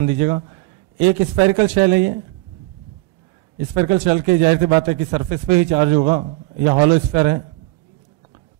दीजिएगा, एक spherical shell है ये। स्फेरिकल शेल की जाहिर सी बात है कि सरफेस पे ही चार्ज होगा या हॉलो स्फेयर है।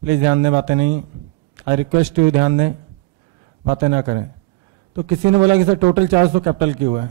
प्लीज ध्यान दें, बातें नहीं, आई रिक्वेस्ट यू ध्यान दें, बातें ना करें। तो किसी ने बोला कि सर टोटल चार्ज तो कैपिटल क्यू है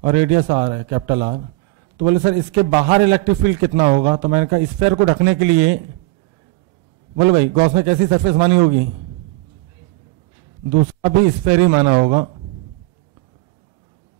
और रेडियस आर है कैपिटल आर, तो बोले सर इसके बाहर इलेक्ट्रिक फील्ड कितना होगा। तो मैंने कहा स्फेयर को ढकने के लिए बोले भाई गॉस ने कैसी सरफेस मानी होगी, दूसरा भी स्फेयर ही माना होगा।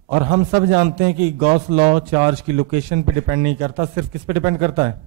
और हम सब जानते हैं कि गॉस लॉ चार्ज की लोकेशन पे डिपेंड नहीं करता, सिर्फ किस पे डिपेंड करता है,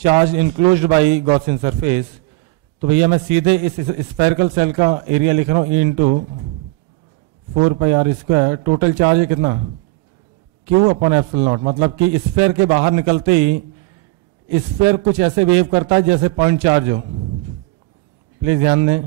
charge enclosed bye Gaussian surface. तो भैया मैं सीधे इस स्फेरिकल सेल का एरिया लिख रहा हूँ E into 4πr²। Total charge है कितना, Q अपॉन एप्सिलॉन नॉट। मतलब कि स्फेयर के बाहर निकलते ही स्फेयर कुछ ऐसे बिहेव करता है जैसे पॉइंट चार्ज हो। प्लीज ध्यान दें,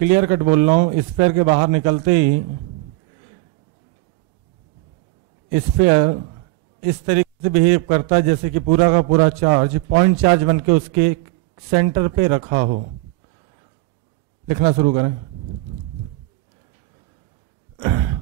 क्लियर कट बोल रहा हूं। स्फेयर के बाहर निकलते ही स्फेयर इस तरीके से बिहेव करता है जैसे कि पूरा का पूरा चार्ज पॉइंट चार्ज बनके उसके सेंटर पे रखा हो। लिखना शुरू करें।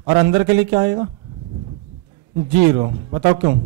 और अंदर के लिए क्या आएगा, 0। बताओ क्यों।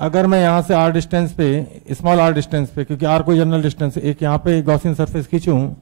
अगर मैं यहां से r डिस्टेंस पे, स्मॉल r डिस्टेंस पे, क्योंकि r कोई जनरल डिस्टेंस है, एक यहां पे गॉसियन सरफेस खींचूं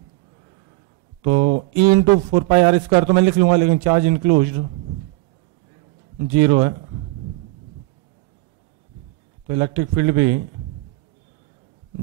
तो E इंटू 4πr² तो मैं लिख लूंगा, लेकिन चार्ज इंक्लोज्ड 0 है, तो इलेक्ट्रिक फील्ड भी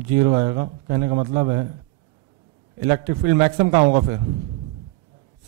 0 आएगा। कहने का मतलब है इलेक्ट्रिक फील्ड मैक्सिमम कहाँ होगा, फिर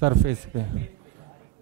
सरफेस पे।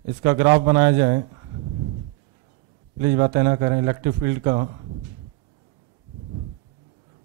इसका ग्राफ बनाया जाए, प्लीज बातें ना करें। इलेक्ट्रिक फील्ड का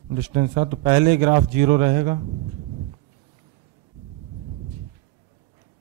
डिस्टेंस है तो पहले ग्राफ 0 रहेगा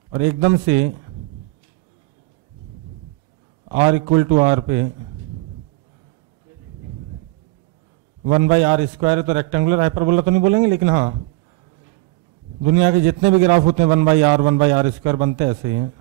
और एकदम से R इक्वल टू R पे 1/r² है, तो रेक्टेंगुलर हाइपरबोला तो नहीं बोलेंगे, लेकिन हाँ दुनिया के जितने भी ग्राफ होते हैं 1/r² बनते ऐसे ही हैं।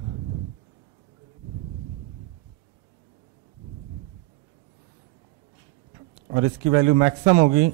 और इसकी वैल्यू मैक्सिमम होगी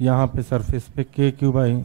यहां पे सरफेस पे KQ/,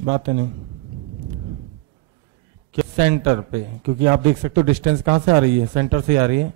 बात है नहीं, सेंटर पे, क्योंकि आप देख सकते हो डिस्टेंस कहां से आ रही है, सेंटर से आ रही है।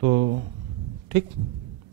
तो ठीक,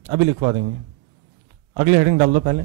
अभी लिखवा देंगे। अगली हेडिंग डाल दो पहले,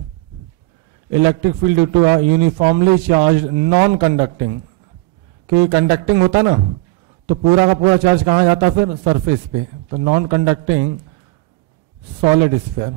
electric field due to uniformly charge non conducting. क्योंकि कंडक्टिंग होता ना तो पूरा का पूरा चार्ज कहां जाता है, फिर सरफेस पे। तो नॉन कंडक्टिंग सॉलिड स्फीयर,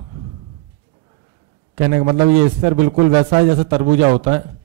कहने का मतलब ये स्फीयर बिल्कुल वैसा है जैसे तरबूजा होता है।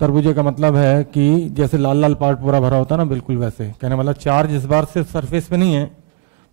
तरबूजे का मतलब है कि जैसे लाल लाल पार्ट पूरा भरा होता है ना, बिल्कुल वैसे। कहने मतलब चार्ज इस बार सिर्फ सरफेस पे नहीं है,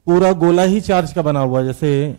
पूरा गोला ही चार्ज का बना हुआ है। जैसे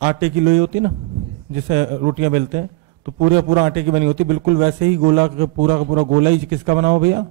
आटे की लोई होती है ना, जिसे रोटियां बेलते हैं, तो पूरा आटे की बनी होती है, बिल्कुल वैसे ही गोला का पूरा गोला ही किसका बना हुआ भैया,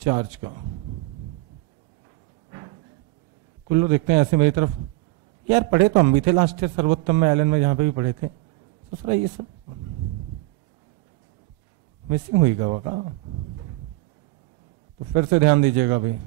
चार्ज का। कुछ लोग देखते हैं ऐसे मेरी तरफ, यार पढ़े तो हम भी थे लास्ट ईयर सर्वोत्तम में, एलन में, जहां पे भी पढ़े थे। तो ये सब मिसिंग हुई का होगा, तो फिर से ध्यान दीजिएगा भाई।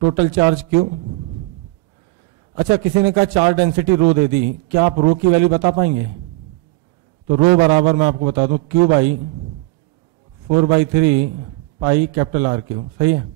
Total charge Q. अच्छा, किसी ने कहा चार्ज डेंसिटी रो दे दी, क्या आप रो की वैल्यू बता पाएंगे। तो रो बराबर मैं आपको बता दूं Q/4/3πR3। सही है,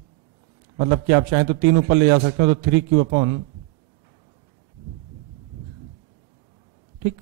मतलब कि आप चाहें तो 3 ऊपर ले जा सकते हो, तो 3Q/, ठीक।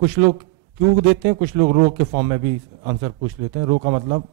कुछ लोग क्यू देते हैं, कुछ लोग रो के फॉर्म में भी आंसर पूछ लेते हैं। रो का मतलब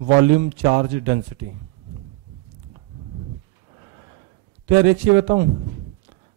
वॉल्यूम चार्ज डेंसिटी। तो यार एक चीज बताऊं,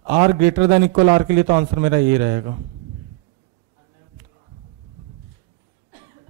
R greater than equal R के लिए तो आंसर मेरा ये रहेगा,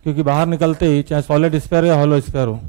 क्योंकि बाहर निकलते ही चाहे सॉलिड स्फीयर या हॉलो स्फीयर हो,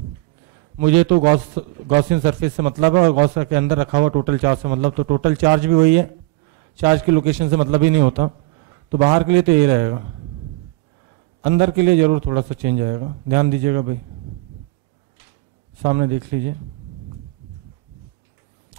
मुझे तो गॉसियन सरफेस से मतलब है और गॉस के अंदर रखा हुआ टोटल चार्ज से मतलब। तो टोटल चार्ज भी वही है, चार्ज की लोकेशन से मतलब ही नहीं होता। तो बाहर के लिए तो ये रहेगा, अंदर के लिए जरूर थोड़ा सा चेंज आएगा। ध्यान दीजिएगा भाई, सामने देख लीजिए।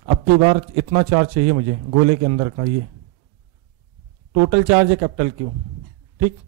अब की बार इतना चार्ज चाहिए मुझे गोले के अंदर का, ये टोटल चार्ज है कैपिटल क्यू, ठीक।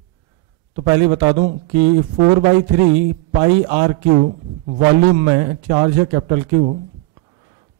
तो पहले बता दूं कि 4/3πR3 वॉल्यूम में चार्ज है कैपिटल क्यू।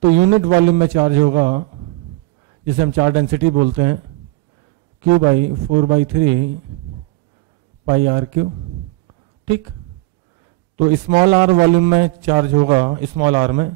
तो यूनिट वॉल्यूम में चार्ज होगा जिसे हम चार्ज डेंसिटी बोलते हैं Q by 4/3 pi R Q. ठीक, तो स्मॉल आर वॉल्यूम में चार्ज होगा, स्मॉल आर में,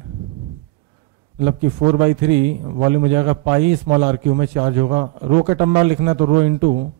मतलब कि 4/3 वॉल्यूम हो जाएगा, पाई स्मॉल आर क्यू में चार्ज होगा। रो के टर्म में लिखना तो rho into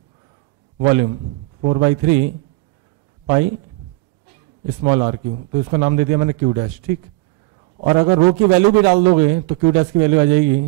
volume 4/3 pi small R Q, तो इसका नाम दे दिया मैंने क्यू डैश। ठीक, और अगर रो की वैल्यू भी डाल दोगे तो क्यू डैश की वैल्यू आ जाएगी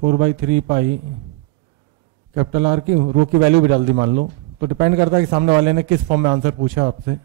4/3 पाई कैपिटल आर क्यू। रो की वैल्यू भी डाल दी मान लो, तो डिपेंड करता है कि सामने वाले ने किस फॉर्म में आंसर पूछा आपसे।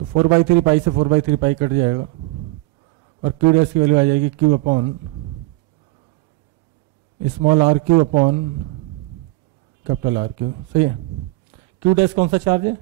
तो 4/3 पाई से 4/3 पाई कट जाएगा और क्यू डैश की वैल्यू आ जाएगी Q upon small R Q upon capital R Q. सही है। क्यू डैश कौन सा चार्ज है?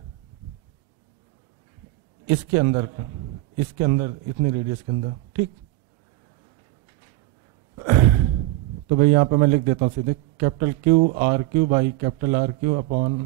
इसके अंदर का, इसके अंदर, इतनी रेडियस के अंदर। ठीक, तो भाई यहां पे मैं लिख देता हूं सीधे capital Q R Q by capital R Q upon,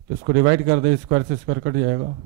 तो इसको डिवाइड कर दे, स्क्वायर से स्क्वायर कट जाएगा,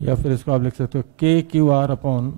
या फिर इसको आप लिख सकते हो के Q R upon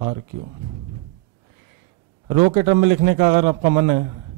R Q. Rho के टर्म में लिखने का अगर आपका मन है,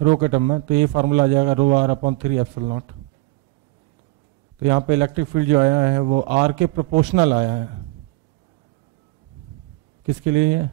रो के टर्म में, तो ये फार्मूला आ जाएगा रो आर अपॉन 3 एप्सिलॉन नॉट। तो यहाँ पे इलेक्ट्रिक फील्ड जो आया है वो आर के प्रोपोर्शनल आया है। किसके लिए है?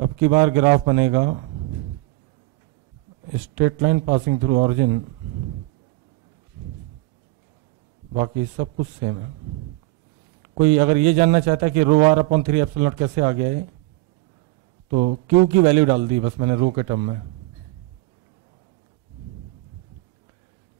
अब की बार ग्राफ बनेगा straight line passing through origin, बाकी सब कुछ सेम है। कोई अगर ये जानना चाहता है कि रो आर अपॉन 3 एप्सिलॉन नॉट कैसे आ गया है, तो क्यू की वैल्यू डाल दी बस मैंने रो के टर्म में।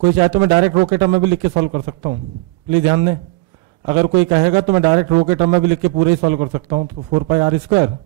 कोई चाहे तो मैं डायरेक्ट रो के टर्म में भी लिख के सॉल्व कर सकता हूँ, प्लीज ध्यान दें। अगर कोई कहेगा तो मैं डायरेक्ट रो के टर्म में भी लिख के पूरे ही सॉल्व कर सकता हूँ। तो 4 पाई आर स्क्वायर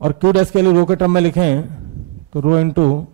और क्यू डैश के लिए रो के टर्म में लिखें तो रो इंटू,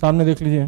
सामने देख लीजिए,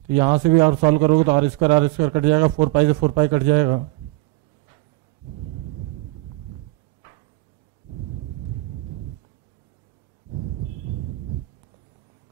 तो यहां से भी आप सॉल्व करोगे तो आर स्क्वायर कट जाएगा, 4 पाई से 4 पाई कट जाएगा,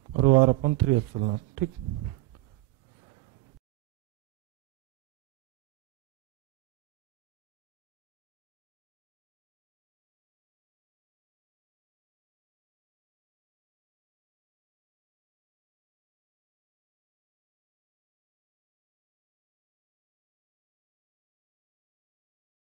और रो आर अपॉन 3 एप्सिलॉन नॉट। ठीक।